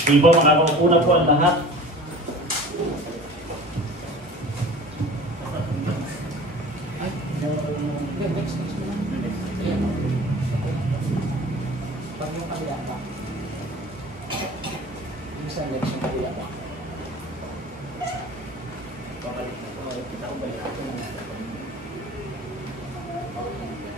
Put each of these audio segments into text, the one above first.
Di ba makakaupo na po ang lahat?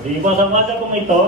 Di ba sa umaga pong ito,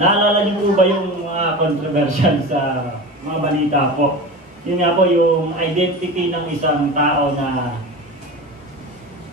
naalala niyo po ba yung mga controversial sa mga balita po? Yun nga po yung identity ng isang tao na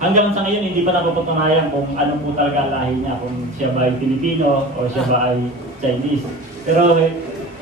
hanggang sa ngayon hindi pa napapatunayan kung ano po talaga lahi niya, kung siya ba ay Pilipino o siya ba ay Chinese. Pero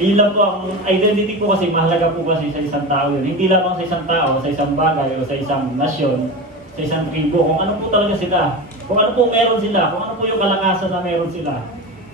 yun lang po, ang identity po kasi mahalaga po kasi sa isang tao yun. Hindi lamang sa isang tao, sa isang bagay o sa isang nasyon, sa isang tribo, kung ano po talaga sila. Kung ano po meron sila, kung ano po yung kalakasan na meron sila.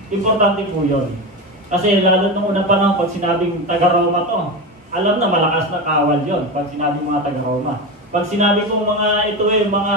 Importante po yun. Kasi lalo nung unang panahon, pag sinabing taga-Roma to, alam na malakas na kawal yun pag sinabing mga taga-Roma. Pag sinabi po mga ito mga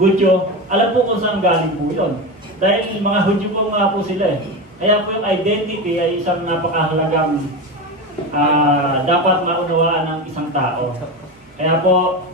Hudyo, alam po kung saan galing po yun. Dahil mga Hudyo po nga po sila eh. Kaya po yung identity ay isang napakahalagang dapat maunawaan ng isang tao. Kaya po,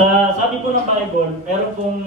sabi po ng Bible, meron pong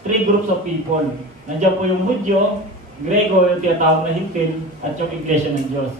3 groups of people. Nandiyan po yung Hudyo, Grego, yung tinatawag na Hintil, at yung Iglesia ng Diyos.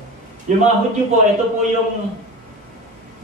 Yung mga Hudyo po, ito po yung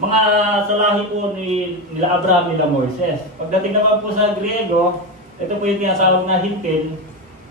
mga salahi po nila Abraham, nila Moises. Pagdating naman po sa Grego, ito po yung tinatawag na Hintil.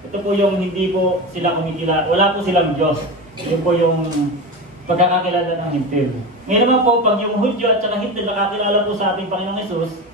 Ito po yung hindi po sila kumikilala, wala po silang Diyos. Yun po yung pagkakakilala ng Hintil. Ngayon naman po, pag yung Hudyo at saka Hintil nakakilala po sa ating Panginoong Hesus,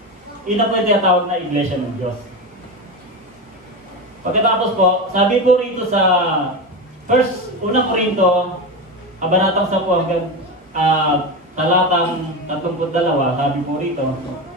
yun na po yung tinatawag na Iglesia ng Diyos. Pagkatapos po, sabi po rito sa unang Korinto, kabanatang 10 hanggang talatang 32, sabi po rito,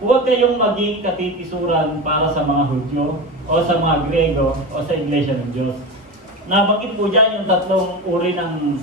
huwag kayong maging katitisuran para sa mga Hudyo o sa mga Grego o sa Iglesia ng Diyos. Nabanggit po dyan yung 3 uri ng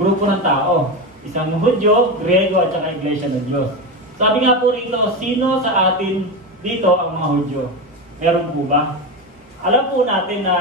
grupo ng tao. Isang Hudyo, Grego at saka Iglesia ng Diyos. Sabi nga po rito, sino sa atin dito ang mga Hudyo? Meron po ba? Alam po natin na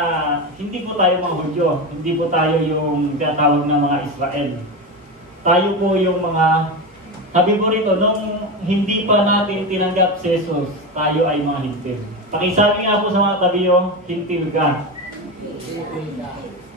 hindi po tayo mga Hudyo, hindi po tayo yung tinatawag na mga Israel. Tayo po yung mga, sabi po rito, nung hindi pa natin tinanggap si Jesus, tayo ay mga Hintil. Pakisabi nga po sa mga tabiyo, Hintil ka.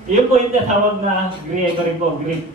Iyon po yung tinatawag na Grego rin po, Greek.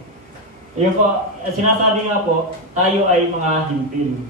Iyon po, sinasabi nga po, tayo ay mga Hintil.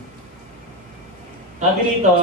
Sabi rito,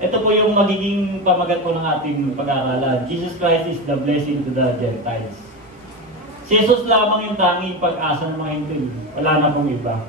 ito po yung magiging pamagat po ng ating pag-aaralan. Jesus Christ is the blessing to the Gentiles. Si Jesus lamang yung tanging pag-asa ng mga Hintil. Wala na pong iba.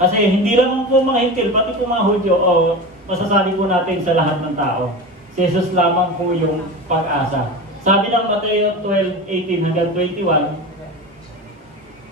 Kasi hindi lang po mga Hintil, pati po mga Hudyo, o masasabi po natin sa lahat ng tao. Si Jesus lamang po yung pag-asa. Sabi ng Mateo 12:18 hanggang 21,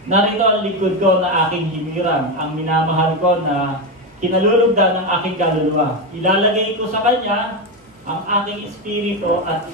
narito ang likod ko na aking hiniram, ang minamahal ko na kinalulugdan ng aking kaluluwa. Ilalagay ko sa kanya ang aking espiritu at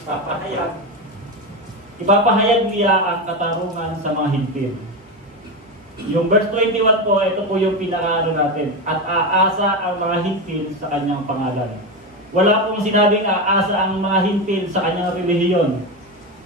ipapahayag niya ang katarungan sa mga Hintil. Yung verse 21 po, ito po yung pinakaano natin. At aasa ang mga Hintil sa kanyang pangalan. Wala pong sinabing aasa ang mga Hintil sa kanyang relihiyon.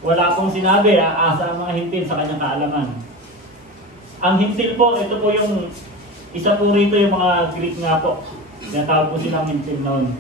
Wala pong sinabi aasa ang mga Hintil sa kanyang kaalaman. Ang Hintil po, ito po yung isa po rito yung mga Greek nga po. Tinatawag po silang Hintil noon.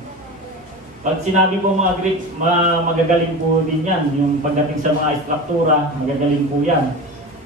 Pag sinabi po mga Greek, magagaling po din yan. Yung pagdating sa mga struktura, magagaling po yan.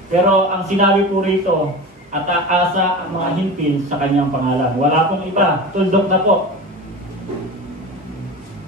Pero ang sinabi po rito, at aasa ang mga Hintil sa kanyang pangalan. Wala pong iba. Tuldok na po.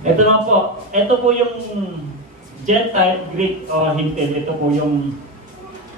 Ito na po. Ito po yung Gentile, Greek o Hintil. Ito po yung...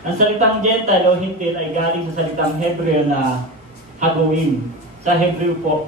Ang salitang Gentile o Hintil ay galing sa salitang Hebreo na Hagoim. Sa Hebreo po.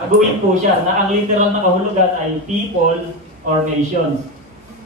Hagoim po siya na ang literal na kahulugan ay people or nations.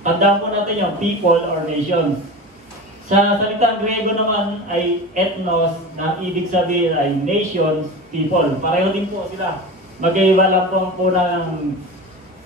Tandaan po natin yung people or nations. Sa salitang Grego naman ay ethnos na ibig sabihin ay nations, people. Pareho din po sila. Mag-iiba lang po ng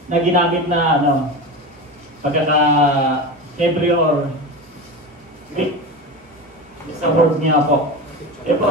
na ginamit na pagkaka Hebreo or Greek. Sa word niya po. Ito,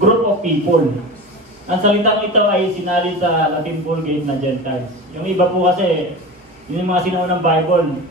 group of people. Ang salitang ito ay sinali sa Latin Vulgate na Gentiles. Yung iba po kasi, yung mga sinuunang Bible,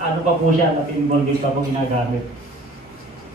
ano pa po siya, Latin Vulgate pa po ginagamit.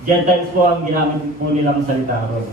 Gentiles po ang ginamit po nilang salita ron.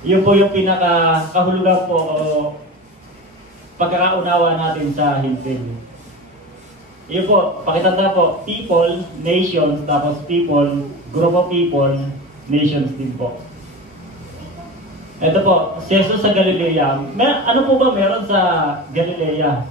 Yun po yung pinakahulugan po o pagkakaunawa natin sa Hintil. Yun po, pakitanda po, people, nations, tapos people, group of people, nations din po. Ito po, si Jesus sa Galilea. Ano po ba meron sa Galilea?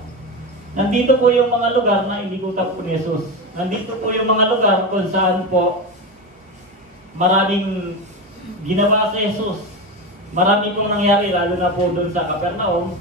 Nandito po yung mga lugar na inikutan po ni Jesus. Nandito po yung mga lugar kung saan po maraming ginawa si Jesus. Marami pong nangyari, lalo na po doon sa Capernaum.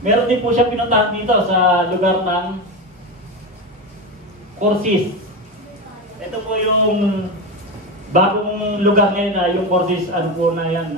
Meron din po siya pinuntahan dito sa lugar ng Corsis. Ito po yung bagong lugar ngayon na yung Corsis, ano po na yan,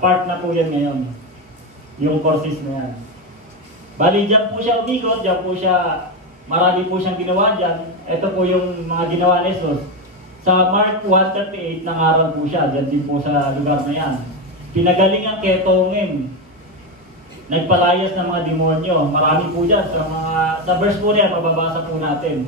park na po yan ngayon. Yung Corsis na yan. Bali, dyan po siya umikot, dyan po siya, marami po siyang ginawa dyan. Ito po yung mga ginawa ni Jesus. Sa Mark 1:38, nangaral po siya, dyan din po sa lugar na yan. Pinagaling ang ketongin. Nagpalayas ng mga demonyo. Marami po dyan. Sa verse po niya, mababasa po natin.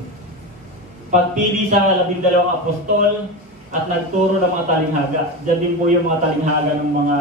Pagpili sa 12 apostol at nagturo ng mga talinghaga. Diyan din po yung mga talinghaga ng mga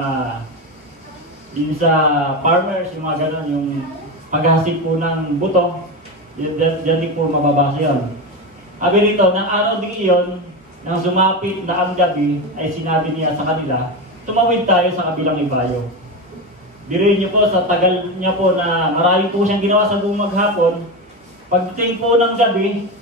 din sa farmers, yung mga gano'n, yung paghasik po ng buto. Diyan din po mababasa yun. Sabi rito, ng araw din iyon, nang sumapit na ang gabi, ay sinabi niya sa kanila, tumawid tayo sa kabilang ibayo. Biruin niyo po, sa tagal niya po na marami po siyang ginawa sa buong maghapon, pagdating po ng gabi,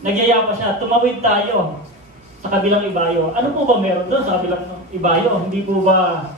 nagyaya pa siya, tumawid tayo sa kabilang ibayo. Ano po ba meron doon sa kabilang ibayo? Hindi po ba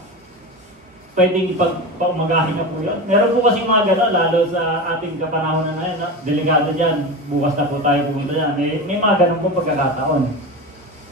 pwedeng ipagpamagahin na po yun? Meron po kasi mga gano'n, lalo sa ating kapanahon na ngayon, delikado dyan, bukas na po tayo pumunta dyan. May mga gano'n po pagkakataon.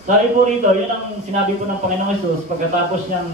Sabi po rito, yun ang sinabi po ng Panginoong Jesus pagkatapos niyang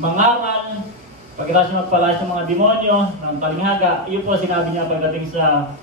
mangaral, pagkatapos niyang magpalayas ng mga demonyo, ng talinghaga, yun po sinabi niya pagdating sa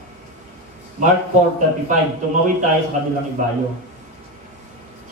Mark 4:35, tumawid tayo sa kabilang ibayo.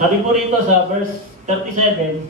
Sabi po rito sa verse 37,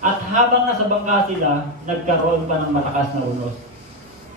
at habang nasa bangka sila, nagkaroon pa ng malakas na unos.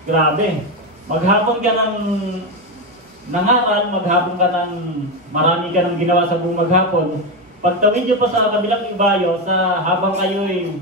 Grabe, maghapon ka ng nangaral, maghapon ka ng marami ka ng ginawa sa buong maghapon. Pagtawid niyo pa sa kabilang ibayo, sa habang kayo'y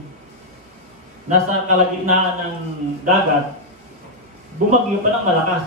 nasa kalagitnaan ng dagat, bumagyo pa ng malakas.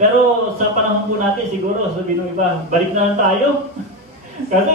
Pero sa panahon po natin, siguro sabihin ng iba, balik na lang tayo. Kasi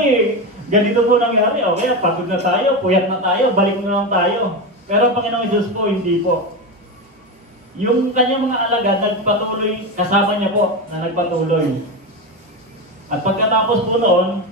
ganito po nangyari, o kaya pagod na tayo, puyat na tayo, balik na lang tayo. Pero Panginoong Diyos po, hindi po. Yung kanyang mga alagad, nagpatuloy, kasama niya po na nagpatuloy. At pagkatapos po noon,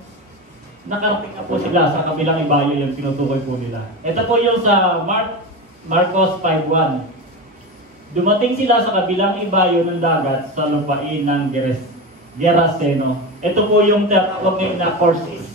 nakarating na po sila sa kabilang ibayo yung tinutukoy po nila. Ito po yung sa Marcos 5:1. Dumating sila sa kabilang ibayo ng dagat sa lupain ng Geraseno. Ito po yung tinatawag ngayon na Corsis.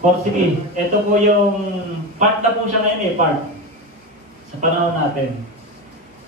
Ito po yung part na po siya ngayon part. Sa panahon natin.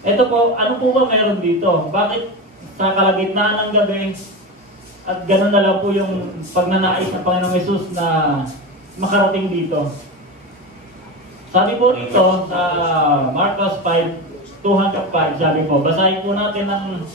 Ito po, ano po ba mayroon dito? Bakit sa kalagitnaan ng gabi at gano'n na lang po yung pagnanais ng Panginoong Hesus na makarating dito? Sabi po rito sa Marcos 5:2-5, sabi po, basahin po natin ng,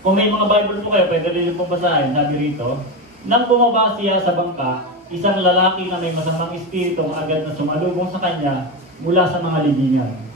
kung may mga Bible po kayo, pwede rin pong basahin, sabi rito, nang bumaba siya sa bangka, isang lalaki na may masamang espiritu ang agad na sumalubong sa kanya mula sa mga libingan.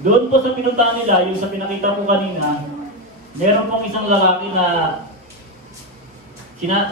Doon po sa pinuntahan nila, yung sa pinakita po kanina, meron pong isang lalaki na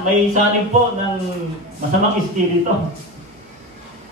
may sanib po ng masamang espiritu.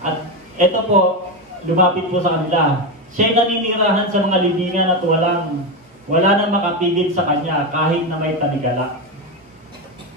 At ito po, lumapit po sa kanila. Siya'y naninirahan sa mga libingan at wala nang makapigil sa kanya kahit na may tanikala.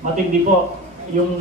Matindi po yung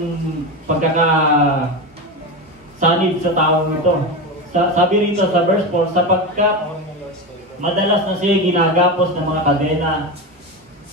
pagkakasanib sa taong ito. Sabi rito sa verse 4, sapagkat madalas na siya ginagapos ng mga kadena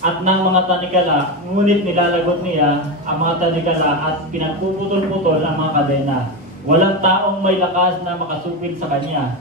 at ng mga tanikala, ngunit nilalagot niya ang mga tanikala at pinagpuputol-putol ang mga kadena. Walang taong may lakas na makasupil sa kanya.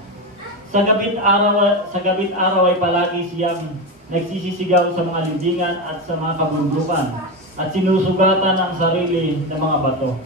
Sa gabit araw ay palagi siyang nagsisisigaw sa mga libingan at sa mga kabundukan at sinusugatan ang sarili ng mga bato.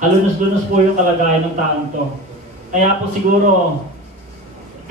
Kalunos-lunos po yung kalagayan ng taong to. Kaya po siguro,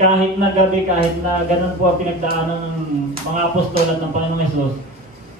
kahit na gabi, kahit na ganun po ang pinagdaanan ng mga apostol at ng Panginoong Hesus,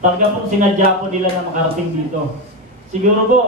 talaga po sinadya po nila na makarating dito. Siguro po,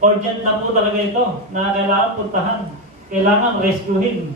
urgent na po talaga ito na kailangan puntahan. Kailangan rescuehin.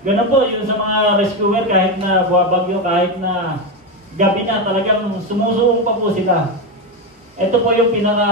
Ganun po, yung sa mga rescuer, kahit na buwabagyo, kahit na gabi na, talagang sumusuong pa po sila. Ito po yung pinaka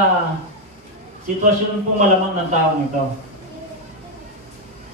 sitwasyon po malamang ng taong ito.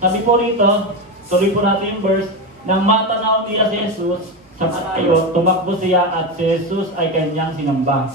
Sabi po rito, tuloy po natin yung verse, nang matanaw niya si Jesus sa malayo, tumakbo siya at si Jesus ay kanyang sinamba.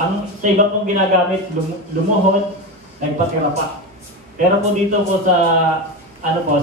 Ang sa iba pong ginagamit, lumuhod, nagpatira pa. Pero po dito po sa,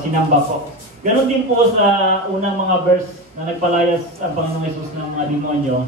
sinamba po. Ganon din po sa unang mga verse na nagpalayas ang Panginoong Jesus ng mga demonyo.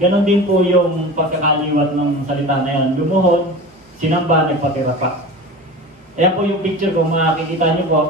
Ganon din po yung pagkakaliwat ng salita na yan. Lumuhod, sinamba, nagpatira pa. Ayan po yung picture ko, makikita nyo po.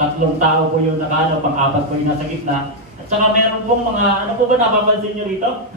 3 tao po yung nakano, pang-4 po yung nasa gitna. At saka meron pong mga, ano po ba napapansin nyo rito?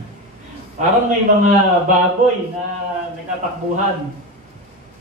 Parang may mga baboy na nagtatakbuhan.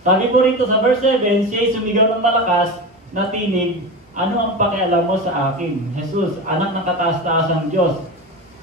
Sabi po rito sa verse 7, siya'y sumigaw ng malakas na tinig, ano ang pakialam mo sa akin? Jesus, anak ng kataas-taasang Diyos.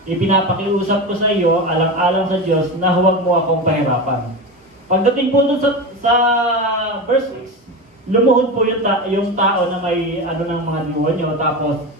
Ipinapakiusap ko sa iyo, alang-alang sa Diyos, na huwag mo akong pahirapan. Pagdating po dun sa verse 6, lumuhod po yung tao na may ng mga demonyo. Tapos,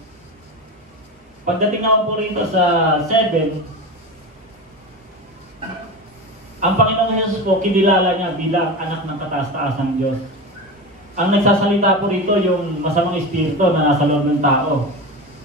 pagdating naman po rito sa 7, ang Panginoong Hesus po, kinilala niya bilang anak ng kataas-taasang Diyos. Ang nagsasalita po rito yung masamang espiritu na nasa loob ng tao.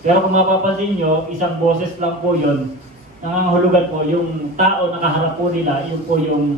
Pero kung mapapansin nyo, isang boses lang po yun. Nangangahulugan po yung tao nakaharap po nila, yun po yung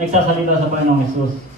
nagsasalita sa Panginoong Hesus.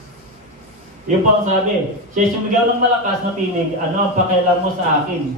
Yun po ang sabi, siya sumigaw ng malakas na tinig, ano ang pakialam mo sa akin?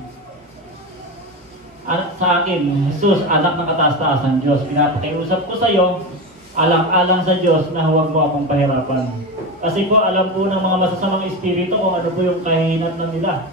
Sa akin, Jesus, anak ng kataas-taasang Diyos. Pinapakiusap ko sa iyo, alang-alang sa Diyos na huwag mo akong pahirapan. Kasi po, alam po ng mga masasamang espiritu kung ano po yung kahihinatnan nila.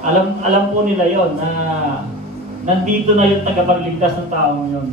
Alam po nila yon na nandito na yung tagapagligtas ng taong yon.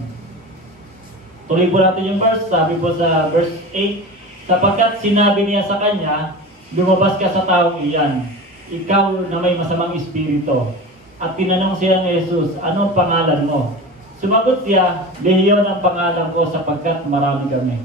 Tuloy po natin yung verse. Sabi po sa verse 8, sapagkat sinabi niya sa kanya, lumabas ka sa taong iyan, ikaw na may masamang espiritu. At tinanong siya ni Jesus, ano ang pangalan mo? Sumagot siya, Lehiyon ang pangalan ko sapagkat marami kami.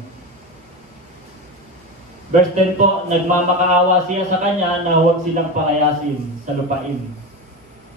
Verse 10 po, nagmamakaawa siya sa kanya na huwag silang palayasin sa lupain.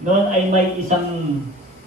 Noon ay may isang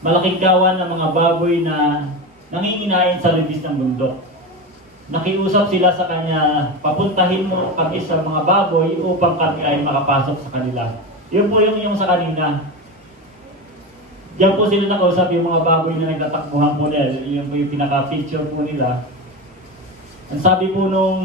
malaking kawan ng mga baboy na nanginginain sa libis ng bundok. Nakiusap sila sa kanya, papuntahin mo kami sa mga baboy upang kami ay makapasok sa kanila. Yun po yung sa kanina. Diyan po sila nakausap yung mga baboy na nagtatakbuhan po nila. Yun po yung pinaka-picture po nila. Ang sabi po nung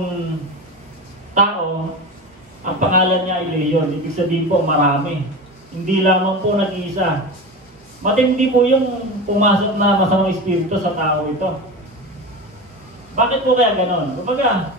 tao, ang pangalan niya ay Lehiyon. Ibig sabihin po, marami. Hindi lamang po nag-iisa. Matindi po yung pumasok na masamang espiritu sa tao ito. Bakit po kaya ganon? Kumbaga,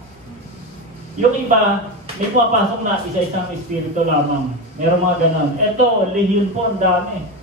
yung iba, may pumapasok na isa-isang espiritu lamang. Meron mga ganon. Ito, Lehiyon po, ang dami.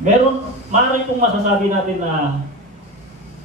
Maaari pong masasabi natin na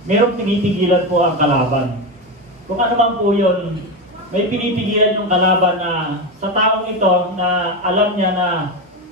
merong pinipigilan po ang kalaban. Kung ano man po yun, may pinipigilan yung kalaban na sa taong ito na alam niya na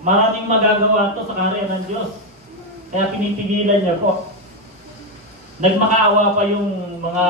maraming magagawa ito sa kaharian ng Diyos. Kaya pinipigilan niya po. Nagmakaawa pa yung mga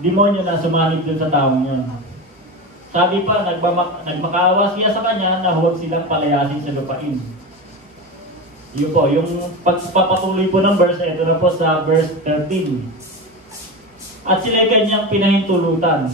demonyo na sumanib dun sa taong yun. Sabi pa, nagmakaawa siya sa kanya na huwag silang palayasin sa lupain. Yun po, yung pagpapatuloy po ng verse, ito na po sa verse 13. At sila'y kanyang pinahintulutan.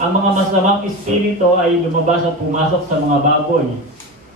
Ang mga masamang espiritu ay lumabas at pumasok sa mga baboy.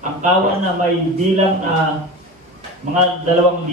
Ang kawan na may bilang na mga 2,000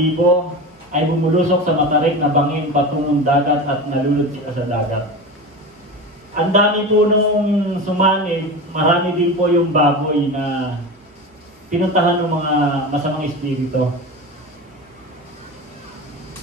ay bumulusok sa matarik na bangin patungong dagat at nalulod sila sa dagat. Ang dami po nung sumanib, marami din po yung baboy na pinuntahan ng mga masamang espiritu.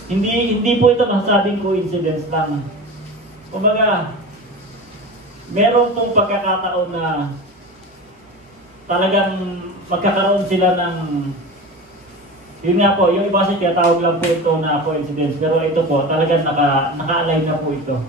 Hindi po ito masasabing coincidence lang. Kumbaga, meron pong pagkakataon na talagang magkakaroon sila ng, yun nga po, yung iba kasi tawag lang po ito na coincidence, pero ito po, talagang naka-align na po ito.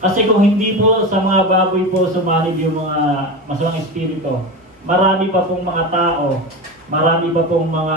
Kasi kung hindi po sa mga baboy po sumanib yung mga masamang espiritu, marami pa pong mga tao, marami pa pong mga,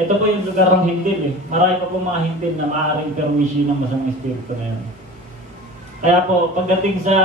ito po yung lugar ng hindil eh, marami pa pong mga hindil na maaaring perwisyo ng masamang espiritu na yun. Kaya po, pagdating sa,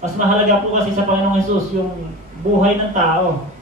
mas mahalaga po kasi sa Panginoong Hesus yung buhay ng tao.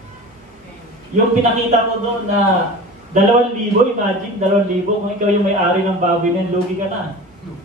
Yung pinakita mo doon na 2,000, imagine, 2,000, kung ikaw yung may-ari ng baboy na yun, lugi ka na.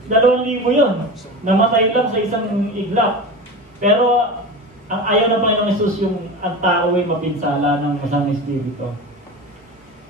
2,000 yun. Namatay lang sa isang iglap. Pero ang ayaw ng Panginoong Hesus yung ang tao ay mapinsala ng masamang espiritu.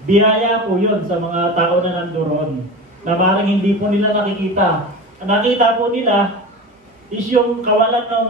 Biyaya po yun sa mga tao na nandoon na parang hindi po nila nakikita. Ang nakita po nila is yung kawalan ng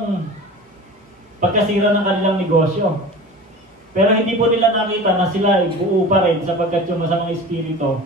pagkasira ng kanilang negosyo. Pero hindi po nila nakita na sila ay buo pa rin sapagkat yung masamang espiritu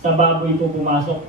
sa baboy po pumasok.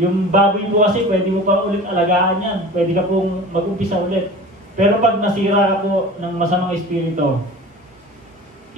Yung baboy po kasi pwede mo pa ulit alagaan yan. Pwede ka pong mag-umpisa ulit. Pero pag nasira ka po ng masamang espiritu,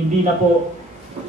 hindi na po,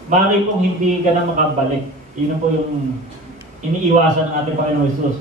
maaari pong hindi ka na makabalik. Yun po yung iniiwasan ng ating Panginoong Hesus.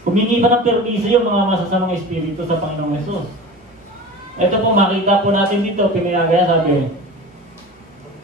Humingi pa ng permiso yung mga masasamang espiritu sa Panginoong Hesus. Ito po, makita po natin dito, pinayagaya sabi,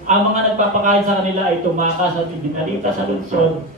ang mga nagpapakain sa kanila ay tumakas at ibinalita sa lungsod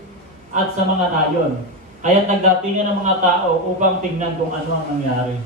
at sa mga nayon. Kaya't nagdatingan ng mga tao upang tingnan kung ano ang nangyari.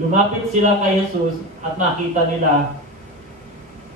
Lumapit sila kay Jesus at nakita nila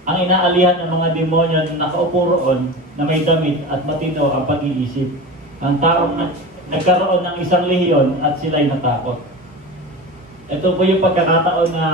ang inaalihan ng mga demonyo na nakaupo roon na may damit at matino ang pag-iisip. Ang taong nagkaroon ng isang lehiyon at sila'y natakot. Ito po yung pagkakataon na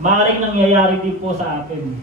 maaaring nangyayari din po sa atin.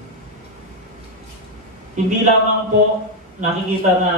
Hindi lamang po nakikita na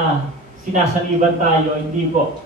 sinasaliban tayo, hindi po.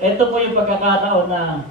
Ito po yung pagkakataon na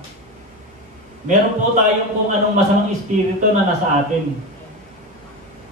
meron po tayong kung anong masamang espiritu na nasa atin.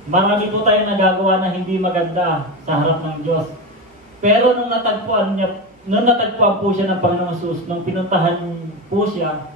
Marami po tayong nagagawa na hindi maganda sa harap ng Diyos. Pero nung natagpuan po siya ng Panginoong Hesus, nung pinuntahan po siya,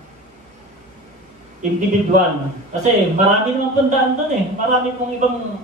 individual. Kasi marami namang pandaan doon eh. Marami pong ibang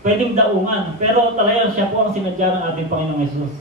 pwedeng daungan. Pero talagang siya po ang sinadya ng ating Panginoong Hesus.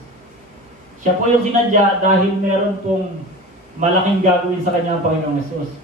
Siya po yung sinadya dahil meron pong malaking gagawin sa kanya ang Panginoong Hesus.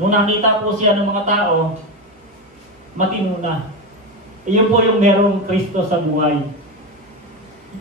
Nung nakita po siya ng mga tao, matino na. Iyon po yung merong Kristo sa buhay.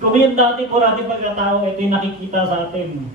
Kung yung dati po natin pagkatao, ito yung nakikita sa atin.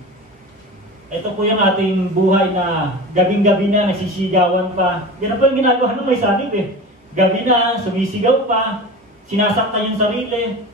Ito po yung ating buhay na gabing-gabi na, nagsisigawan pa. Yan po yung ginagawa ng may sanib eh. Gabi na, sumisigaw pa, sinasaktan yung sarili.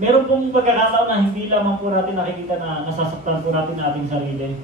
Meron pong pagkakataon na hindi lamang po natin nakikita na nasasaktan po natin na ating sarili.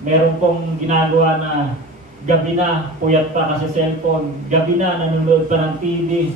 Meron pong ginagawa na gabi na, puyat pa kasi cellphone. Gabi na, nanonood pa ng TV.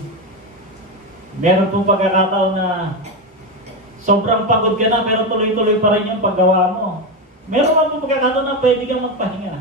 Meron pong pagkakataon na sobrang pagod ka na pero tuloy-tuloy pa rin yung paggawa mo. Meron pa pong pagkakataon na pwede kang magpahinga.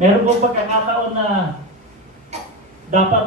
Meron pong pagkakataon na dapat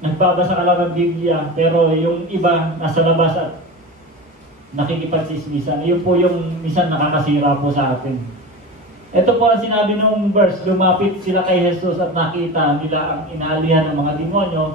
nagbabasa ka lang ng Biblia pero yung iba nasa labas at nakikipagsismisan. Yun po yung minsan nakakasira po sa atin. Ito po ang sinabi ng verse, lumapit sila kay Jesus at nakita nila ang inalihan ng mga demonyo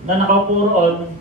na nakaupo roon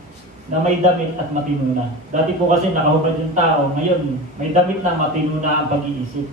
na may damit at matino na. Dati po kasi nakahubad yung tao, ngayon may damit na matino na ang pag-iisip.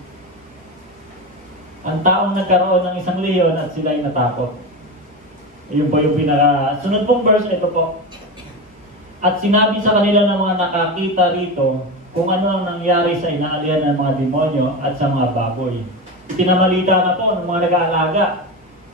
Ang taong nagkaroon ng isang lehiyon at sila ay natakot. Ayun po yung pinaka... Sunod pong verse, ito po. At sinabi sa kanila ng mga nakakita rito kung ano ang nangyari sa inaalihan ng mga demonyo at sa mga baboy. Pinamalita na po ng mga nag-aalaga.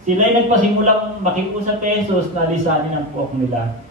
Sila ay nagpasimulang makiusap kay Jesus na lisanin ang puok nila.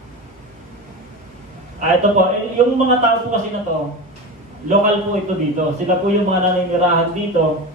Ito po, yung mga tao po kasi na to, local po ito dito. Sila po yung mga naninirahan dito.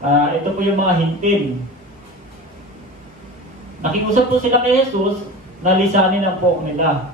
Ito po yung mga hintil. Nakiusap po sila kay Jesus na lisanin ang puok nila.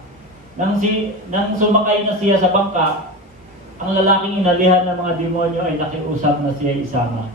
Nang sumakay na siya sa bangka, ang lalaking inalihan ng mga demonyo ay nakiusap na siya isama.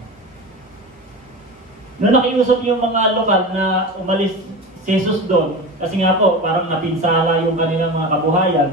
Noong nakiusap yung mga lokal na umalis si Jesus doon, kasi nga po parang napinsala yung kanilang mga kabuhayan,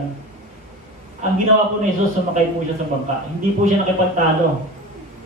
ang ginawa po ni Jesus, sumakay po siya sa bangka. Hindi po siya nakipagtalo.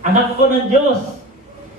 Anak ko ng Diyos!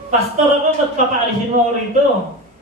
Pastor ako, ba't papaalisin mo ako rito?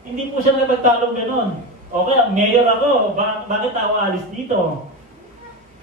Hindi po siya nakipagtalo gano'n. Okay, mayor ako, bakit ako alis dito?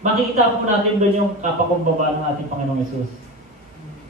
Makikita po natin doon yung kapakumbaba ng ating Panginoong Hesus.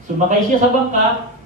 Sumakay siya sa bangka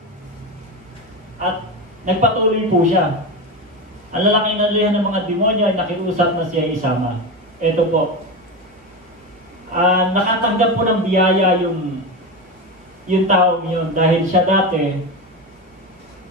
at nagpatuloy po siya. Ang lalaking nanlihan ng mga demonyo ay nakiusap na siya isama. Ito po, nakatanggap po ng biyaya yung taong yun dahil siya dati,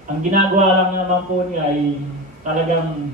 ang ginagawa lang naman po niya ay talagang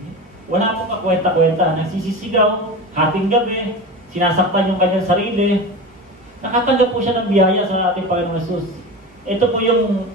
wala po kakwenta-kwenta. Nagsisisigaw, hating gabi, sinasaktan yung kanyang sarili. Nakatanggap po siya ng biyaya sa ating Panginoong Jesus. Ito po yung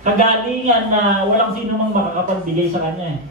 kagalingan na walang sino mang makakapagbigay sa kanya.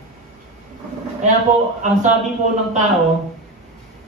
Kaya po, ang sabi po ng tao,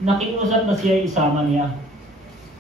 nakiusap na siya isama niya.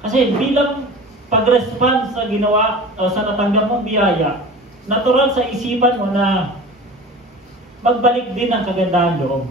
Kasi bilang pag-response sa ginawa o sa natanggap mong biyaya, natural sa isipan mo na magbalik din ang kagandahan loob.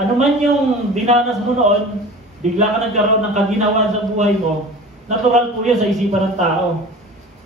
Ano man yung dinanas mo noon, bigla ka nagkaroon ng kaginawan sa buhay mo, natural po yun sa isipan ng tao.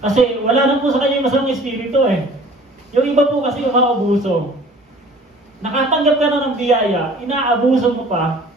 Kasi wala na po sa kanya yung masamang espiritu eh. Yung iba po kasi umaabuso. Nakatanggap ka na ng biyaya, inaabuso mo pa,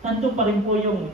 nandun pa rin po yung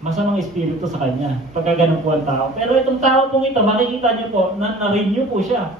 masamang espiritu sa kanya. Pagka ganun po ang tao. Pero itong tao pong ito, makikita niyo po, na-renew po siya.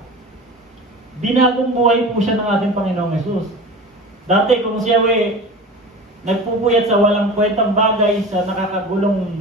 Binagong buhay po siya ng ating Panginoong Jesus. Dati kung siya nagpupuyat sa walang kwentang bagay, sa nakakagulong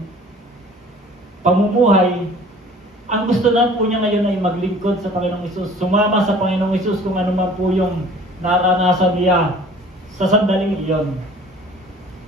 pamumuhay, ang gusto na po niya ngayon ay maglingkod sa Panginoong Hesus, sumama sa Panginoong Hesus kung ano man po yung naranasan niya sa sandaling iyon.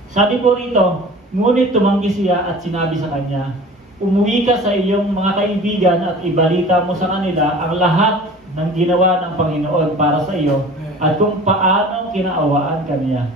Sabi po rito, ngunit tumanggi siya at sinabi sa kanya, umuwi ka sa iyong mga kaibigan at ibalita mo sa kanila ang lahat ng ginawa ng Panginoon para sa iyo at kung paano kinaawaan ka niya.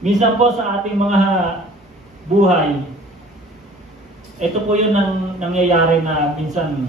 Minsan po sa ating mga buhay, ito po yun ang nangyayari na minsan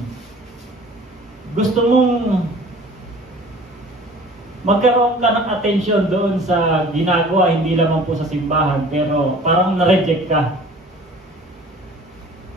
gusto mong magkaroon ka ng atensyon doon sa ginagawa, hindi lamang po sa simbahan, pero parang na-reject ka.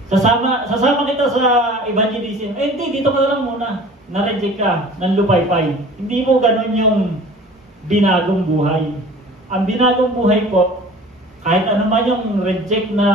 Sasama kita sa evangelism. Hindi, dito ka na lang muna. Na-reject ka, nanlupay-pay. Hindi mo ganun yung binagong buhay. Ang binagong buhay po, kahit ano man yung reject na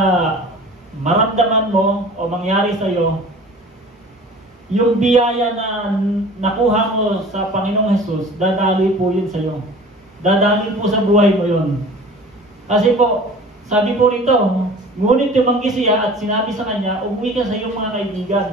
maramdaman mo o mangyari sa iyo, yung biyaya na nakuha mo sa Panginoong Hesus, dadaloy po yun sa iyo. Dadaloy po sa buhay mo yun. Kasi po, sabi po rito, ngunit tumanggi siya at sinabi sa kanya, umuwi ka sa iyong mga kaibigan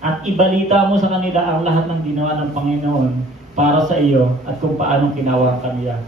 at ibalita mo sa kanila ang lahat ng ginawa ng Panginoon para sa iyo at kung paano kinawa ka niya.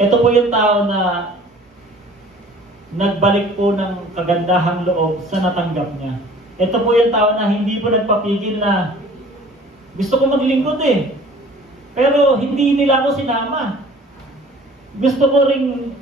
Ito po yung tao na nagbalik po ng kagandahang loob sa natanggap niya. Ito po yung tao na hindi po nagpapigil na gusto ko maglingkod eh, pero hindi nila ako sinama. Gusto ko ring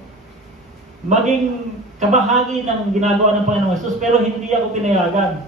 maging kabahagi ng ginagawa ng Panginoong Hesus, pero hindi ako pinayagan.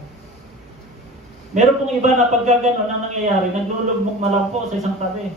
Meron pong iba na pagka gano'n ang nangyayari, naglulugmok na lang po sa isang tabi.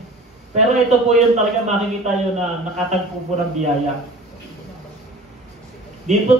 Pero ito po yun talaga makikita yun na nakatagpo po ng biyaya. Dito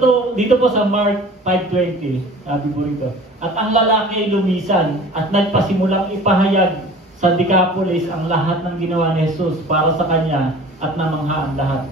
po sa Mark 5:20, sabi po rito, at ang lalaki ay lumisan at nagpasimulang ipahayag sa Decapolis ang lahat ng ginawa ni Jesus para sa kanya at namangha ang lahat.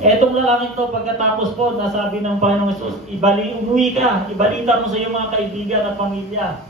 Etong lalaki to, pagkatapos po, nasabi ng Panginoong Jesus, umuwi ka, ibalita mo sa iyong mga kaibigan at pamilya.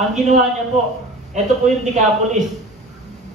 Ang ginawa niya po, ito po yung Decapolis.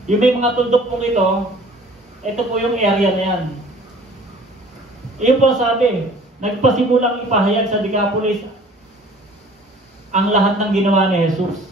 Yung may mga tuldok pong ito po yung area na yan. Iyon po sabi, nagpasimulang ipahayag sa Decapolis ang lahat ng ginawa ni Jesus.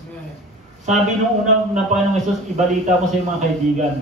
Sabi nung unang na Panginoong Jesus, ibalita mo sa iyong mga kaibigan.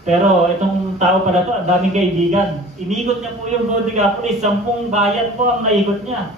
Pero itong tao pala to, ang daming kaibigan. Inikot niya po yung Decapolis, 10 bayan po ang naikot niya.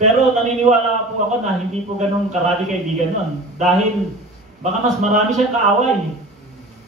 Pero naniniwala po ako na hindi po ganun karami kaibigan nun. Dahil baka mas marami siyang kaaway.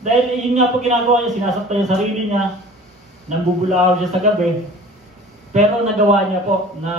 Dahil yun nga po ginagawa niya, sinasaktan yung sarili niya, nambubulaw siya sa gabi. Pero nagawa niya po na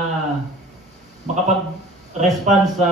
makapag-response sa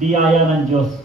biyaya ng Diyos.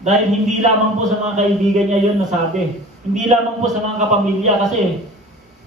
Dahil hindi lamang po sa mga kaibigan niya yun nasabi. Hindi lamang po sa mga kapamilya kasi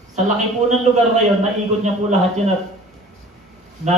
sa laki po ng lugar na yun, naikot niya po lahat yun at na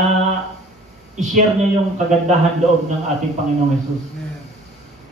i-share niya yung kagandahan loob ng ating Panginoong Hesus.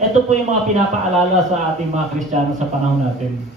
Ito po yung mga pinapaalala sa ating mga Kristiyano sa panahon natin.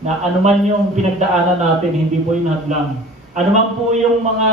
Na anuman yung pinagdaanan natin, hindi po yung hadlang. Anuman po yung mga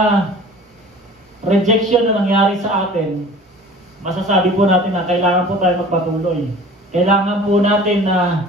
rejection na nangyari sa atin, masasabi po natin na kailangan po tayo magpatuloy. Kailangan po natin na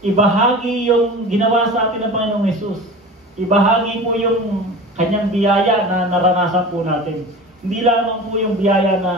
ibahagi yung ginawa sa atin ng Panginoong Hesus. Ibahagi po yung kanyang biyaya na naranasan po natin. Hindi lamang po yung biyaya na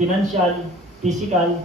financial, physical.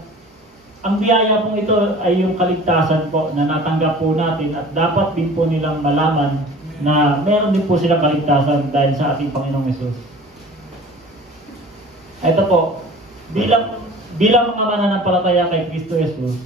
Ang biyaya po ito ay yung kaligtasan po na natanggap po natin at dapat din po nilang malaman na meron din po silang kaligtasan dahil sa ating Panginoong Hesus. Ito po, bilang mga mananampalataya kay Kristo Jesus,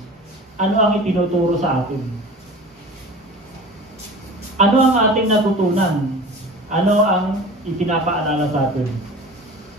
ano ang itinuturo sa atin? Ano ang ating natutunan? Ano ang ipinapaalala sa atin?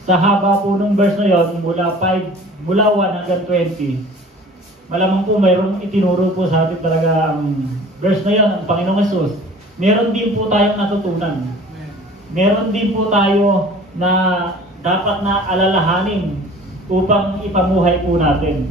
Sa haba po ng verse na yon, mula 1 hanggang 20, malamang po mayroong itinuro po sa atin talaga ang verse na yon, ang Panginoong Hesus. Meron din po tayong natutunan. Meron din po tayo na dapat na alalahanin upang ipamuhay po natin.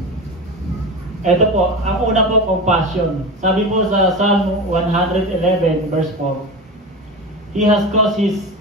Ito po, ang una po, compassion. Sabi po sa Psalm 111 verse 4, He has caused His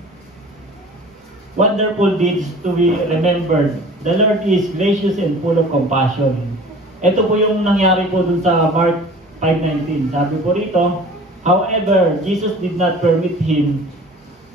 wonderful deeds to be remembered. The Lord is gracious and full of compassion. Ito po yung nangyari po dun sa Mark 5:19. Sabi po rito, however, Jesus did not permit him,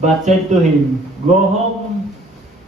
but said to him, go home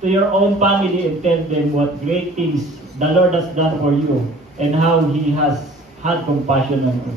to your own family and tell them what great things the Lord has done for you and how He has had compassion on you.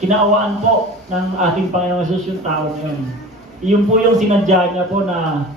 Kinaawaan po ng ating Panginoong Hesus yung tao na yun. Iyon po yung sinadya niya po na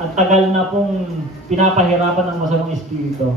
at tagal na pong pinapahirapan ng masamang espiritu.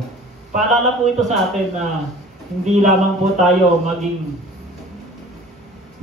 Paalala po ito sa atin na hindi lamang po tayo maging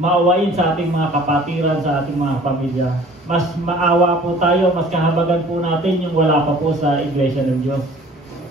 maawain sa ating mga kapatiran, sa ating mga pamilya. Mas maawa po tayo, mas kahabagan po natin yung wala pa po sa Iglesia ng Diyos.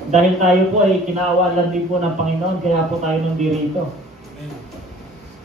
Dahil tayo po ay kinaawaan lang din po ng Panginoon, kaya po tayo nandito.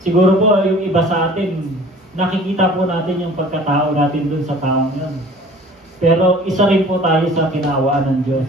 Siguro po yung iba sa atin, nakikita po natin yung pagkatao natin dun sa taong yun. Pero isa rin po tayo sa kinaawaan ng Diyos.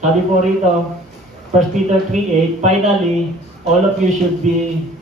Sabi po rito, 1 Peter 3:8, finally, all of you should be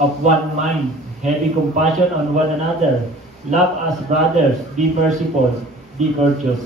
of one mind, having compassion on one another, love as brothers, be merciful, be courteous.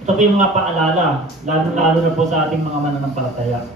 Ito po yung mga paalala, lalo na po sa ating mga mananampalataya.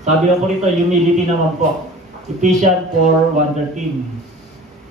Sabi na po rito, humility naman po. Ephesians 4:1-13.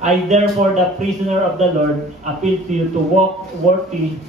I therefore, the prisoner of the Lord, appeal to you to walk worthy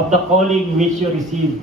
of the calling which you received.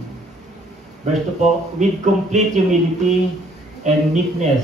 Verse 2 po, with complete humility and meekness,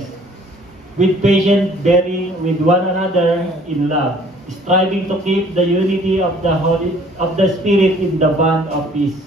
with patience bearing with one another in love, striving to keep the unity of the Spirit in the bond of peace.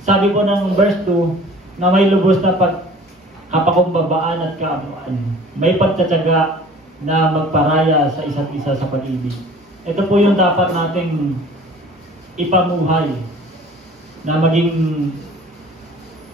Sabi po ng verse 2 na may lubos na kapakumbabaan at kaabuan. May pagtatyaga na magparaya sa isa't isa sa pag-ibig. Ito po yung dapat nating ipamuhay na maging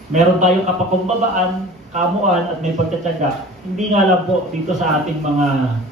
meron tayong kapakumbabaan, kamuan at may pagtatyaga. Hindi nga lang po dito sa ating mga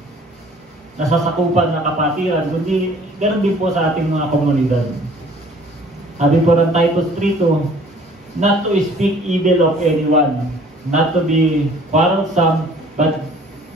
nasasakupan na kapatiran, kundi ganoon din po sa ating mga komunidad. Sabi po ng Titus 3:2, not to speak evil of anyone, not to be quarrelsome, but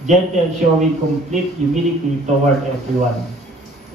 gentle, showing complete humility toward everyone.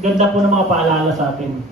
Ganda po ng mga paalala sa atin.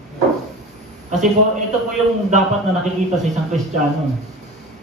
Kasi po, ito po yung dapat na nakikita sa isang Kristiyano.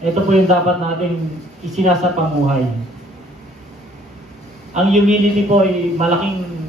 Ito po yung dapat nating isinasapamuhay. Ang humility po ay malaking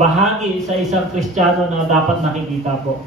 bahagi sa isang Kristiyano na dapat nakikita po.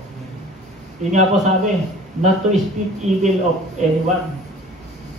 Yun nga po sabi, not to speak evil of anyone.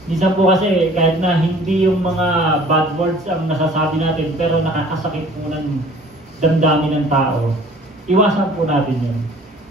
Minsan po kasi kahit na hindi yung mga bad words ang nasasabi natin pero nakakasakit po ng damdamin ng tao, iwasan po natin yun.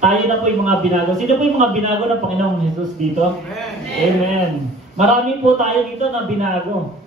Tayo na po yung mga binago. Sino po yung mga binago ng Panginoong Jesus dito? Amen. Amen. Marami po tayo dito na binago.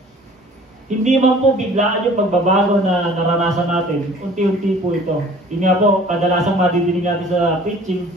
Hindi man po biglaan yung pagbabago na naranasan natin. Unti-unti po ito. Yun nga po, kadalasang madidinig natin sa preaching.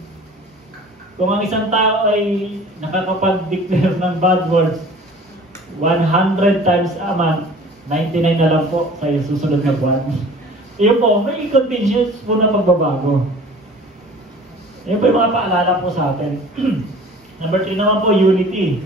Kung ang isang tao ay nakakapag-declare ng bad words 100 times a month, 99 na lang po sa susunod na buwan. Iyon po, may continuous po na pagbabago. Iyon po yung mga paalala po sa atin. Number 3 naman po, unity.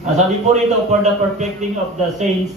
Sabi po rito, for the perfecting of the saints,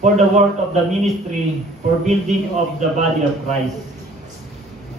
for the work of the ministry, for building of the body of Christ.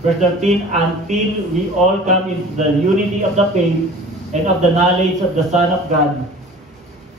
Verse 13, until we all come into the unity of the faith and of the knowledge of the Son of God,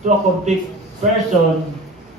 to a complete person,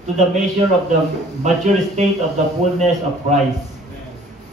to the measure of the mature state of the fullness of Christ.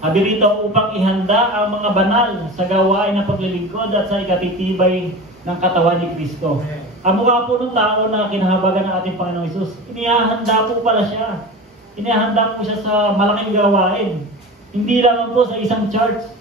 Sabi rito, upang ihanda ang mga banal sa gawain ng paglilingkod at sa ikatitibay ng katawan ni Kristo. Ang mukha po ng tao na kinahabagan ng ating Panginoong Hesus, inihahanda po pala siya. Inihahanda po siya sa malaking gawain. Hindi lamang po sa isang church,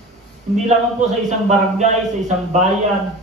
hindi lamang po sa isang barangay, sa isang bayan,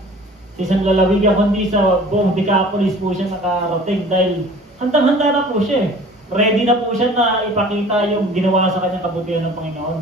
sa isang lalawigan, kundi sa buong Decapolis po siya nakarating dahil handang-handa na po siya. Ready na po siya na ipakita yung ginawa sa kanyang kabutihan ng Panginoon.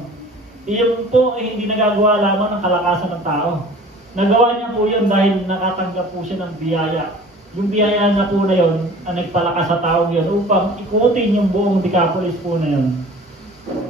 Iyon po hindi nagagawa lamang ng kalakasan ng tao. Nagawa niya po yun dahil nakatanggap po siya ng biyaya. Yung biyaya na po na yun ang nagpalakas sa taong yun upang ikutin yung buong Decapolis po na yun.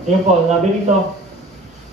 Ayun po, sabi rito,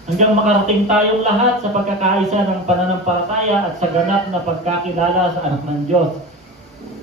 hanggang makarating tayong lahat sa pagkakaisa ng pananampalataya at sa ganap na pagkakilala sa anak ng Diyos.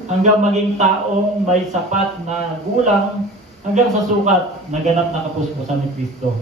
Hanggang maging taong may sapat na gulang, hanggang sa sukat na ganap na kapuspusan ni Kristo.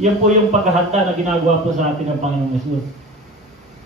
Yan po yung paghahanda na ginagawa po sa atin ng Panginoong Hesus.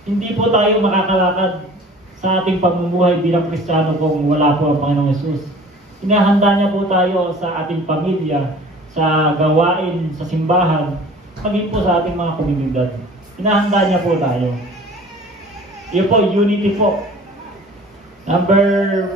Hindi po tayo makakalakad sa ating pamumuhay bilang Kristiyano kung wala po ang Panginoong Hesus. Hinahanda niya po tayo sa ating pamilya, sa gawain, sa simbahan, maging po sa ating mga komunidad. Hinahanda niya po tayo. Yun po, unity po. Number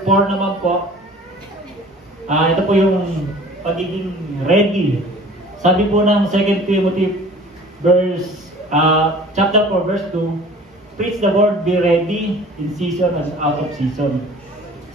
4 naman po, ito po yung pagiging ready. Sabi po ng 2 Timothy chapter 4 verse 2, preach the word, be ready in season and out of season.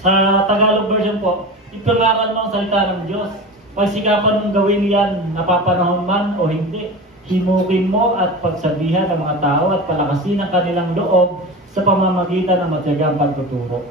Sa Tagalog version po, ipangaral mo ang salita ng Diyos. Pagsikapan mong gawin yan, napapanahon man o hindi. Himukin mo at pagsabihan ng mga tao at palakasin ang kanilang loob sa pamamagitan ng matyagang pagtuturo.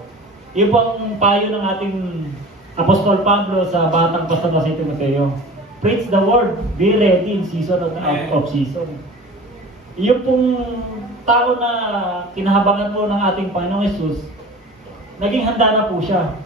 Iyon po ang payo ng ating Apostol Pablo sa batang pastor na si Timoteo. Preach the word, be ready in season and out of season. Iyon pong tao na kinahabangan po ng ating Panginoong Hesus, naging handa na po siya.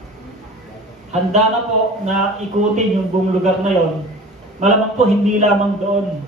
Handa na po na ikutin yung buong lugar na yon. Malamang po hindi lamang doon.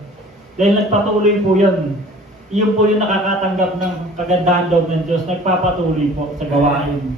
Dahil nagpatuloy po yun. Iyon po yung nakakatanggap ng kagandahan loob ng Diyos. Nagpapatuloy po sa gawain.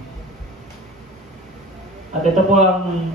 At ito po ang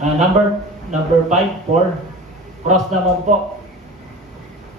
number 5, 4. Cross naman po.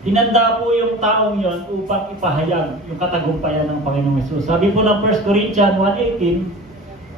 Hinanda po yung taong yon upang ipahayag yung katagumpayan ng Panginoong Hesus. Sabi po ng 1 Corinthians 1:18,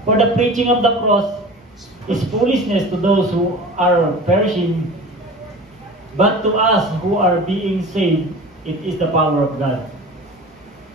for the preaching of the cross is foolishness to those who are perishing, but to us who are being saved, it is the power of God.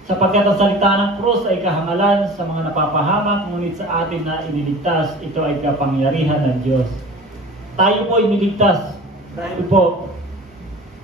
Sapagkat ang salita ng krus ay kahangalan sa mga napapahamak, ngunit sa atin na iniligtas, ito ay kapangyarihan ng Diyos. Tayo po iniligtas dahil po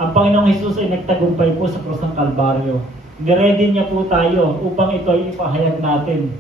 ang Panginoong Hesus ay nagtagumpay po sa krus ng Kalbaryo. Niready niya po tayo upang ito ay ipahayag natin.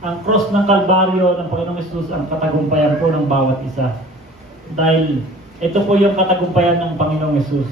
Ang cross ng Kalbaryo ng Panginoong Hesus ang katagumpayan po ng bawat isa. Dahil ito po yung katagumpayan ng Panginoong Hesus.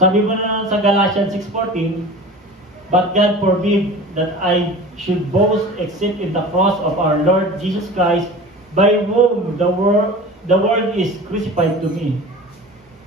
Sabi mo na sa Galatians 6:14, but God forbid that I should boast except in the cross of our Lord Jesus Christ, by whom the world is crucified to me,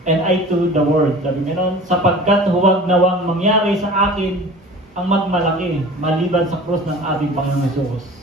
and I to the world. Sabi mo nun, sapagkat huwag nawang mangyari sa akin ang magmalaki maliban sa cross ng ating Panginoong Hesus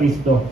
Kristo.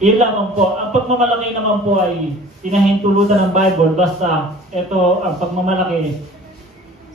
Iyon lamang po. Ang pagmamalaki naman po ay tinahintulutan ng Bible, basta ito ang pagmamalaki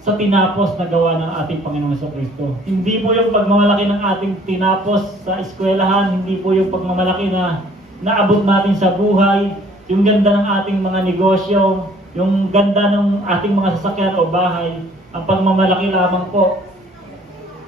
sa tinapos na gawa ng ating Panginoong Kristo. Hindi po yung pagmamalaki ng ating tinapos sa eskwelahan, hindi po yung pagmamalaki na naabot natin sa buhay, yung ganda ng ating mga negosyo, yung ganda ng ating mga sasakyan o bahay. Ang pagmamalaki lamang po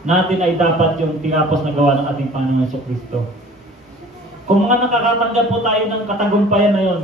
natin ay dapat yung tinapos na gawa ng ating Panginoong Kristo. Kung mga nakakatanggap po tayo ng katagumpayan na yon,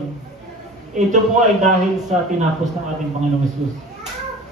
ito po ay dahil sa tinapos ng ating Panginoong Hesus.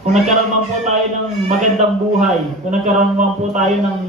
Kung nagkaroon man po tayo ng magandang buhay, kung nagkaroon man po tayo ng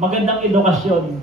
magandang edukasyon,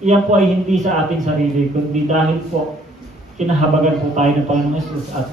iyan po ay hindi sa ating sarili, kundi dahil po kinahabagan po tayo ng Panginoong Hesus at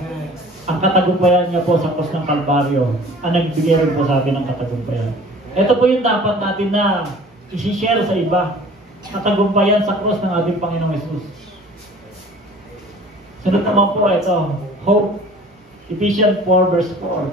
ang katagumpayan niya po sa krus ng Kalbaryo ang nagbigay rin po sa atin ng katagumpayan. Ito po yung dapat natin na isi-share sa iba, katagumpayan sa krus ng ating Panginoong Hesus. Sunod naman po ito, hope. Ephesians 4 verse 4.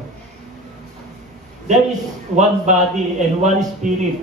There is one body and one spirit,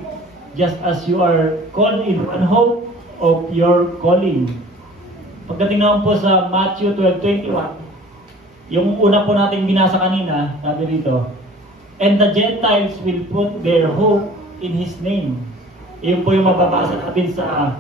just as you are called in one hope of your calling. Pagdating naman po sa Matthew 12:21, yung una po natin binasa kanina, sabi rito, and the Gentiles will put their hope in His name. Yun po yung mababasa natin sa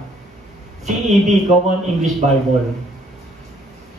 CEB, Common English Bible.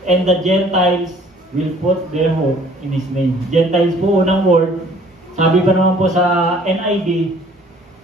And the Gentiles will put their hope in His name. Gentiles po unang word. Sabi pa naman po sa NIV,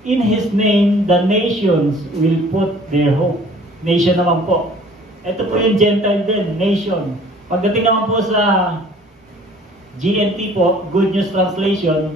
in His name, the nations will put their hope. Nation naman po. Ito po yung Gentile din, nation. Pagdating naman po sa GNT po, Good News Translation,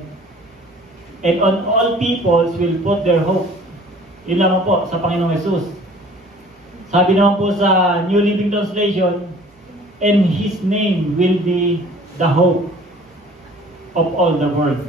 and on all peoples will put their hope. Yun lamang po sa Panginoong Hesus. Sabi naman po sa New Living Translation, and His name will be the hope of all the world.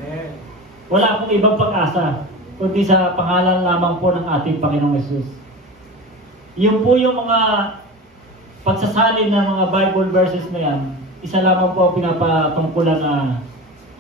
Wala pong ibang pag-asa, kundi sa pangalan lamang po ng ating Panginoong Hesus. Yun po yung mga pagsasalin ng mga Bible verses na yan, isa lamang po pinapatungkulan na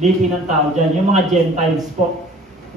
lipi ng tao dyan, yung mga Gentiles po.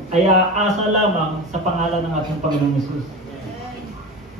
Kaya asa lamang sa pangalan ng ating Panginoong Hesus.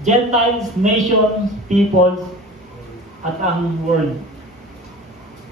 Gentiles, nations, peoples, at ang world.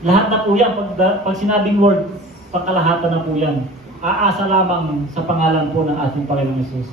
Lahat na po yan, pag sinabing world, pagkalahatan na po yan. Aasa lamang sa pangalan po ng ating Panginoong Hesus.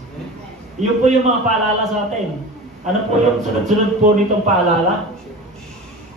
Iyon po yung mga paalala sa atin. Ano po yung sunod-sunod po nitong paalala?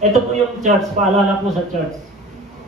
Ito po yung church, paalala po sa church.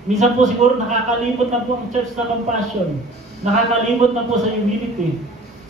Minsan po siguro nakakalimot na po ang church sa compassion. Nakakalimot na po sa humility.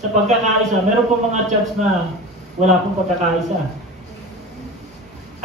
Sa pagkakaisa, meron po mga church na wala pong pagkakaisa.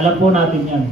Alam po natin yan.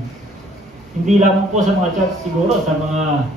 Hindi lamang po sa mga church, siguro sa mga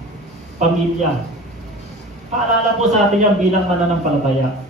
pamilya. Paalala po sa atin yan bilang mananampalataya.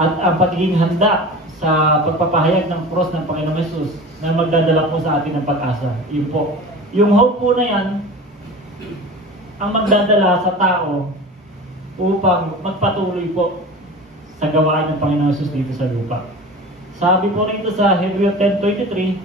At ang pagiging handa sa pagpapahayag ng cross ng Panginoong Hesus na magdadala po sa atin ng pag-asa. Yun po. Yung hope po na yan, ang magdadala sa tao upang magpatuloy po sa gawain ng Panginoong Hesus dito sa lupa. Sabi po rito sa Hebrew 10:23,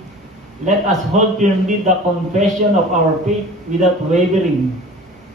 let us hold firmly the confession of our faith without wavering,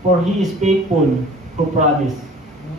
for He is faithful who promised.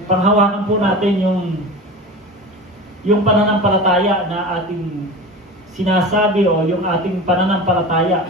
Panghawakan po natin yung pananampalataya na ating sinasabi o yung ating pananampalataya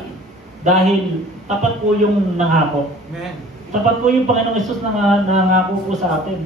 dahil tapat po yung nangako. Amen. Tapat po yung Panginoong Hesus na nangako po sa atin.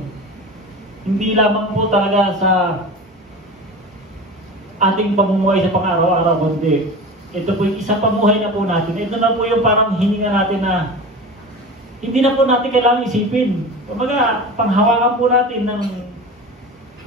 Hindi lamang po talaga sa ating pamumuhay sa pang-araw-araw, kundi ito po yung isang pamuhay na po natin. Ito na po yung parang hininga natin na hindi na po natin kailangang isipin. Kumbaga, panghawakan po natin ng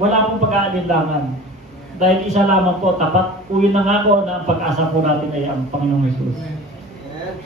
wala pong pag-aalinlangan. Dahil isa lamang po, tapat po yun nangako na ang pag-asa po natin ay ang Panginoong Hesus.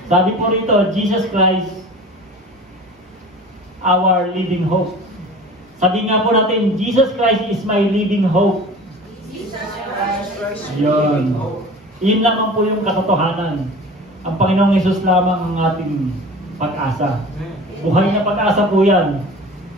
Sabi po rito, Jesus Christ, our living hope. Sabi nga po natin, Jesus Christ is my living hope. Yun. Yun lamang po yung katotohanan. Ang Panginoong Hesus lamang ang ating pag-asa. Buhay na pag-asa po yan.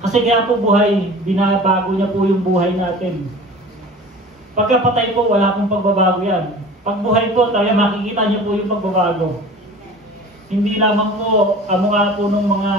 Kasi kaya po buhay, binabago niya po yung buhay natin. Pagkapatay po, wala pong pagbabago yan. Pag buhay po, tayo makikita niyo po yung pagbabago. Hindi lamang po, nga po nung mga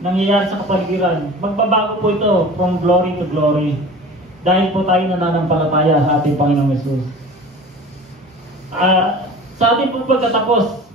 nangyayari sa kapaligiran. Magbabago po ito from glory to glory. Dahil po tayo nananampalataya sa ating Panginoong Hesus. Sa ating po pagkatapos,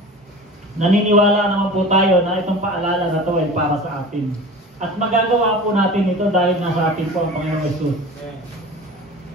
naniniwala naman po tayo na itong paalala na ito ay para sa atin. At magagawa po natin ito dahil nasa atin po ang Panginoong Hesus.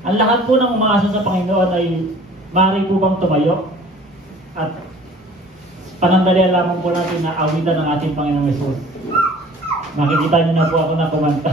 Ang lahat po ng umaasa sa Panginoon ay maaari po bang tumayo? At panandalian lamang po natin na awitan ng ating Panginoong Hesus. Makikita niyo na po ako na kumanta.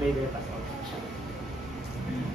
Play there, Pastor.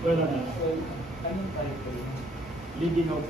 Wala na. Anong title? Living Hope.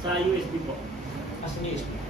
Sa USB po. Asan yung USB?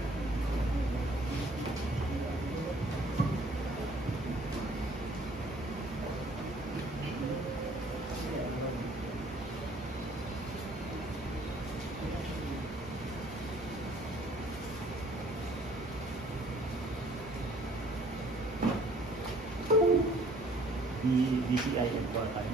DCI headquarters.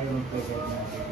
Ayaw pwede natin.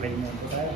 Pwede na po tayo.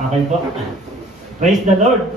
Okay po. Praise the Lord.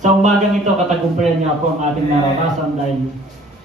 Sa umagang ito, katagumpayan niya po ang ating naranasan dahil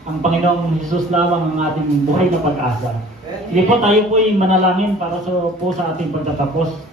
ang Panginoong Jesus lamang ang ating buhay na pag-asa. Sige po, tayo po ay manalangin para sa ating pagtatapos.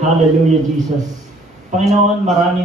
Hallelujah, Jesus. Panginoon, maraming